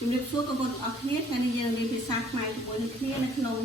ជំរាបសួរបងប្អូនអរគ្នាថ្ងៃនេះយើងរៀនភាសាខ្មែរជាមួយនឹងគ្នានៅក្នុង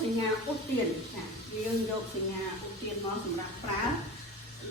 សញ្ញាឧទ្យានចាយើងយកសញ្ញាឧទ្យានមកសម្រាប់ប្រើ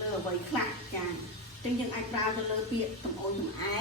លើអ្វីខ្លះចាអញ្ចឹងយើងអាចប្រើទៅលើពាក្យតំអូនតំអែ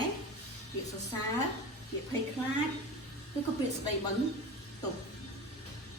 ពាក្យសរសើរពាក្យភ័យខ្លាចឬក៏ពាក្យស្ដីបិណ្ឌទុក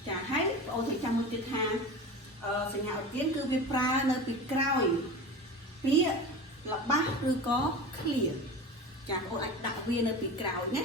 ចាហើយបងប្អូនត្រូវចាំមួយទៀតថាសញ្ញាឧទ្យានគឺវាប្រើនៅពីក្រោយពាក្យល្បះឬក៏ឃ្លាចាបងប្អូនអាចដាក់វានៅពីក្រោយណា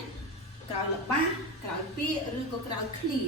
ក្រោយល្បះក្រោយពាក្យឬក៏ក្រោយឃ្លា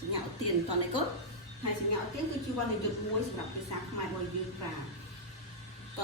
សញ្ញាឧទ្យានតនេះគាត់ហើយសញ្ញាឧទ្យានគឺជាវណ្ណយុត្តមួយសម្រាប់ភាសាខ្មែររបស់យើងប្រើត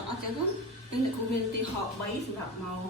អត់ចឹងទៅអ្នកគ្រូមានទីហោ3សម្រាប់មក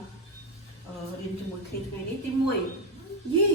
រៀនជាមួយគ្នាថ្ងៃនេះទី1យី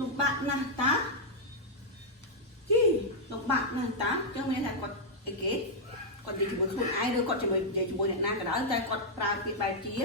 លំបាកណាស់តាយីលំបាកណាស់តាចឹងមានថាគាត់អីគេគាត់និយាយជាមួយខ្លួនឯងឬគាត់ជាមួយនិយាយជាមួយអ្នកណាក៏ដោយតែគាត់ប្រើពាក្យបែបជា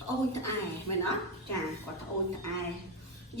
ត្អូញត្អែមែនអត់ចាគាត់ត្អូញត្អែ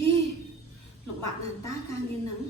យីលំបាកណាស់តាការងារហ្នឹង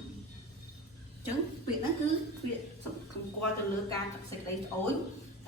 ចឹងពាក្យហ្នឹងគឺពាក្យសំគាល់ទៅលើការសេចក្តីត្អូញ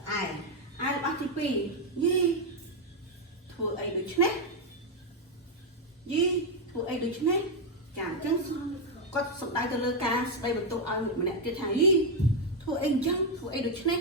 ត្អែហើយរបស់ទី2យីធ្វើអីដូចនេះយីធ្វើអីដូចនេះចាអញ្ចឹងគាត់សំដៅទៅលើការស្ដីបន្ទោសឲ្យម្នាក់ទៀតថាយីធ្វើអីអញ្ចឹងធ្វើអីដូចនេះ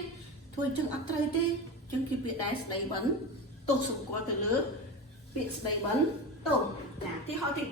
ធ្វើអញ្ចឹងអត់ត្រូវទេអញ្ចឹងគឺពាក្យដែរស្ដីបិណ្ឌទោសសម្គាល់ទៅលើពាក្យស្ដីបិណ្ឌទោសចាទីហោទី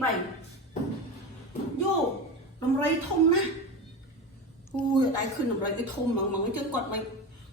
3យោដំរីធំណាស់អូយដៃឃើញដំរីឯធំហ្មងអញ្ចឹងគាត់មិន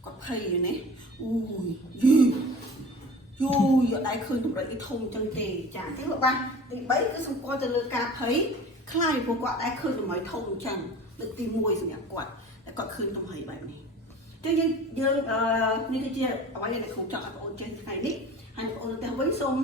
គាត់ភ័យនេះអូយយូយដៃឃើញដំរីឯធំអញ្ចឹងទេចាទីរបស់ទី3គឺសម្គាល់ទៅលើការភ័យខ្លាចព្រោះគាត់ដែរឃើញដំរីធំអញ្ចឹងលើកទី1សម្រាប់គាត់តែគាត់ឃើញដំរីបែបនេះចឹងយើងនេះគឺជាអ្វីដែលគ្រូចង់ឲ្យបងប្អូនចេះថ្ងៃនេះហើយបងប្អូនទៅវិញសូម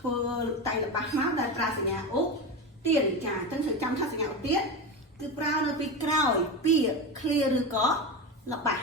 ធ្វើតៃល្បះមកដែលប្រើសញ្ញាឧទានចាអញ្ចឹងត្រូវចាំថាសញ្ញាឧទានគឺប្រើនៅពីក្រោយពាក្យ clear ឬក៏ល្បះ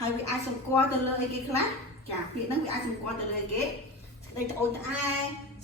ហើយវាអាចសម្គាល់ទៅលើអីគេខ្លះចាពាក្យហ្នឹងវាអាចសម្គាល់ទៅលើអីគេស្ដីត្អូញត្អែ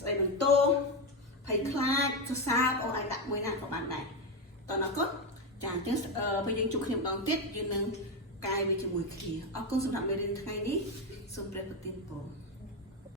ស្ដីបន្ទោសភ័យខ្លាចសរសើរបងអាចដាក់មួយណាក៏បានដែរតោះអរគុណចាអញ្ចឹងពេលយើងជួបគ្នាម្ដងទៀតយើងនឹងកែវាជាមួយគ្នាអរគុណសម្រាប់មេរៀនថ្ងៃនេះសូមព្រះប្រទានពរ